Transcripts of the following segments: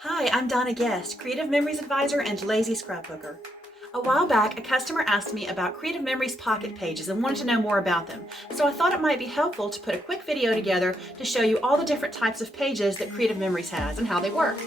Hi, I'm Donna Guest, Creative Memories Advisor and Lazy Scrapbooker. A while back, a customer asked me about Creative Memories pocket pages and wanted to know more about them, so I thought it might be helpful to put a quick video together to show you all the different types of pages that Creative Memories has and how they work.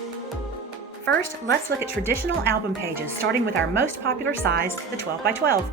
First, let's look at traditional album pages, starting with our most popular size, the 12 by 12.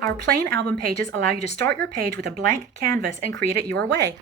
Our plain album pages allow you to start your page with a blank canvas and create it your way.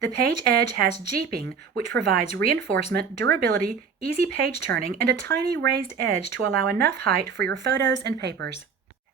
The page edge has jeeping, which provides reinforcement, durability, easy page turning, and a tiny raised edge to allow enough height for your photos and papers.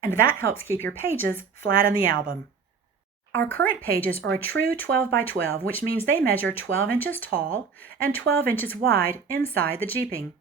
And that helps keep your pages flat in the album. Our current pages are a true 12 by 12, which means they measure 12 inches tall and 12 inches wide inside the jeeping.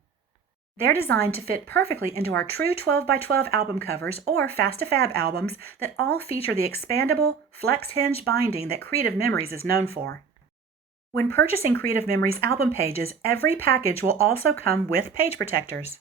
They're designed to fit perfectly into our true 12 by 12 album covers or Fast-to-Fab albums that all feature the expandable, flex hinge binding that Creative Memories is known for. When purchasing Creative Memories album pages, every package will also come with page protectors.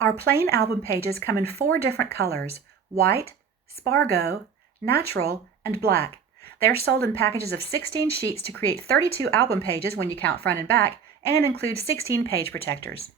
Our plain album pages come in 4 different colors: white, spargo, natural, and black. They're sold in packages of 16 sheets to create 32 album pages when you count front and back, and include 16 page protectors.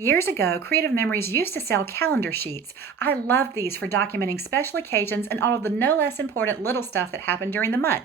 Years ago, Creative Memories used to sell calendar sheets. I loved these for documenting special occasions and all of the no less important little stuff that happened during the month.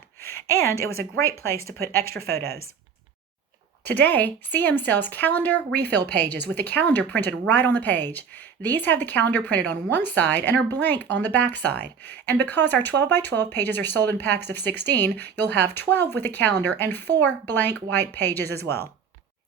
And it was a great place to put extra photos. Today, CM sells calendar refill pages with the calendar printed right on the page. These have the calendar printed on one side and are blank on the back side. And because our 12 by 12 pages are sold in packs of 16, you'll have 12 with the calendar and 4 blank white pages as well.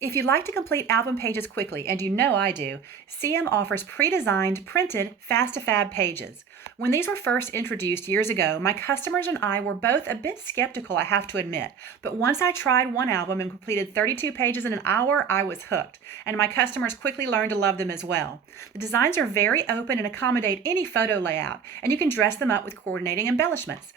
If you'd like to complete album pages quickly, and you know I do, CM offers pre-designed, printed Fast-to-Fab pages. When these were first introduced years ago, my customers and I were both a bit skeptical, I have to admit. But once I tried one album and completed 32 pages in an hour, I was hooked. And my customers quickly learned to love them as well. The designs are very open and accommodate any photo layout, and you can dress them up with coordinating embellishments.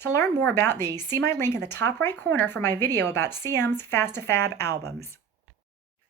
To learn more about these, see my link in the top right corner for my video about CM's Fast-to-Fab albums.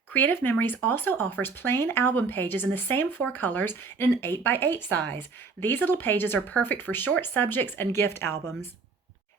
Creative Memories also offers plain album pages in the same 4 colors in an 8 by 8 size. These little pages are perfect for short subjects and gift albums.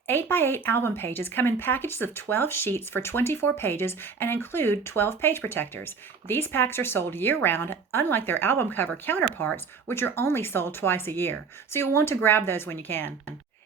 8 by 8 album pages come in packages of 12 sheets for 24 pages and include 12 page protectors. These packs are sold year-round, unlike their album cover counterparts, which are only sold twice a year, so you'll want to grab those when you can.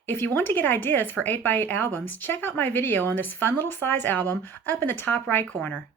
If you want to get ideas for 8 by 8 albums, check out my video on this fun little size album up in the top right corner.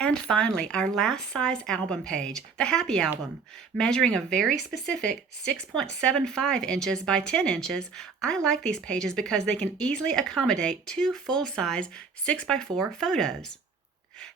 And finally, our last size album page, the Happy Album. Measuring a very specific 6.75 inches by 10 inches, I like these pages because they can easily accommodate 2 full-size 6 by 4 photos.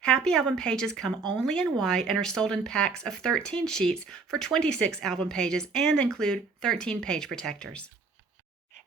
Happy Album pages come only in white and are sold in packs of 13 sheets for 26 album pages and include 13 page protectors.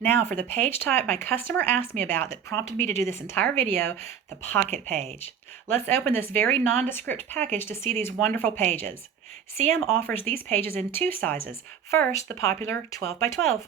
Now for the page type my customer asked me about that prompted me to do this entire video, the pocket page. Let's open this very nondescript package to see these wonderful pages. CM offers these pages in 2 sizes. First, the popular 12 by 12.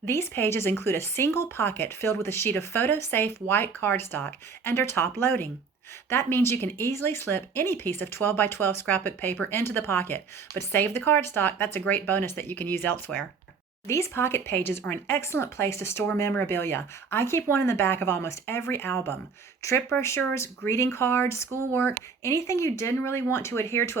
These pages include a single pocket filled with a sheet of photo-safe white cardstock and are top loading. That means you can easily slip any piece of 12 by 12 scrapbook paper into the pocket, but save the cardstock, that's a great bonus that you can use elsewhere. These pocket pages are an excellent place to store memorabilia. I keep one in the back of almost every album. Trip brochures, greeting cards, schoolwork, anything you didn't really want to adhere to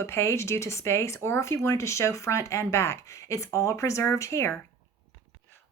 a page due to space, or if you wanted to show front and back, it's all preserved here.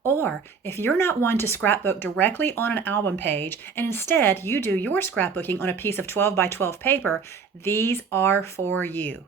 Or, if you're not one to scrapbook directly on an album page, and instead you do your scrapbooking on a piece of 12 by 12 paper, these are for you.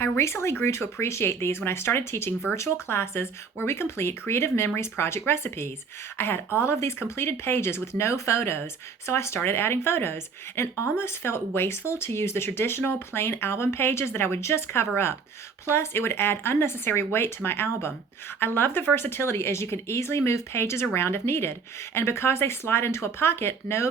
I recently grew to appreciate these when I started teaching virtual classes where we complete Creative Memories project recipes. I had all of these completed pages with no photos, so I started adding photos. And it almost felt wasteful to use the traditional plain album pages that I would just cover up. Plus, it would add unnecessary weight to my album. I love the versatility as you can easily move pages around if needed. And because they slide into a pocket, no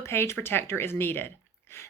page protector is needed.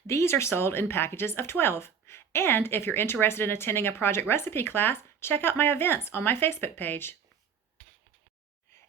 These are sold in packages of 12. And if you're interested in attending a project recipe class, check out my events on my Facebook page.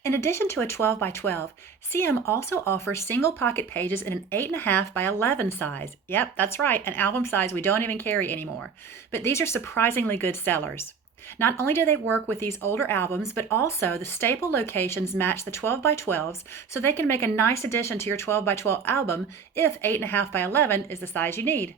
In addition to a 12 by 12, CM also offers single pocket pages in an 8.5 by 11 size. Yep, that's right, an album size we don't even carry anymore. But these are surprisingly good sellers. Not only do they work with these older albums, but also the staple locations match the 12 by 12s, so they can make a nice addition to your 12 by 12 album if 8.5 by 11 is the size you need.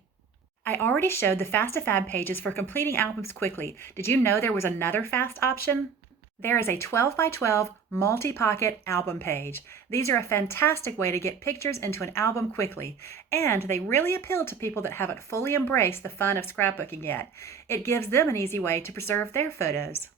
I already showed the Fast-to-Fab pages for completing albums quickly. Did you know there was another fast option? There is a 12 by 12 multi-pocket album page. These are a fantastic way to get pictures into an album quickly, and they really appeal to people that haven't fully embraced the fun of scrapbooking yet. It gives them an easy way to preserve their photos.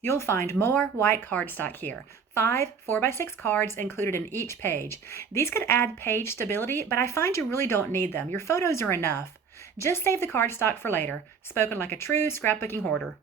You'll find more white cardstock here. 5 4x6 cards included in each page. These could add page stability, but I find you really don't need them. Your photos are enough. Just save the cardstock for later. Spoken like a true scrapbooking hoarder.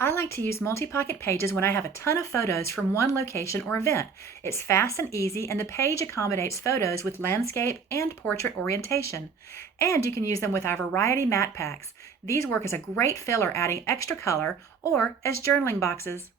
I like to use multi-pocket pages when I have a ton of photos from one location or event. It's fast and easy, and the page accommodates photos with landscape and portrait orientation. And you can use them with our variety matte packs. These work as a great filler, adding extra color, or as journaling boxes.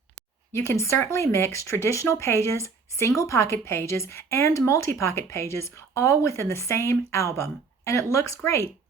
You can certainly mix traditional pages, single pocket pages, and multi-pocket pages all within the same album, and it looks great.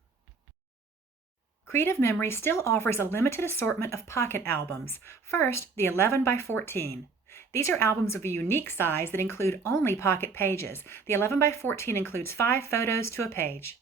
Creative Memory still offers a limited assortment of pocket albums. First, the 11 by 14. These are albums of a unique size that include only pocket pages. The 11 by 14 includes 5 photos to a page.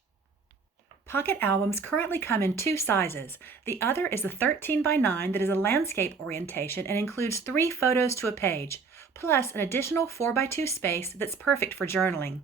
Pocket albums currently come in 2 sizes. The other is the 13 by 9 that is a landscape orientation and includes 3 photos to a page, plus an additional 4 by 2 space that's perfect for journaling.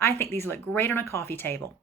I think these look great on a coffee table.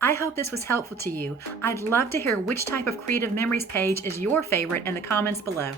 I hope this was helpful to you. I'd love to hear which type of Creative Memories page is your favorite in the comments below.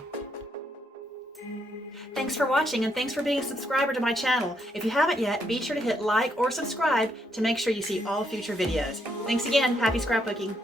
Thanks for watching, and thanks for being a subscriber to my channel. If you haven't yet, be sure to hit like or subscribe to make sure you see all future videos. Thanks again. Happy scrapbooking.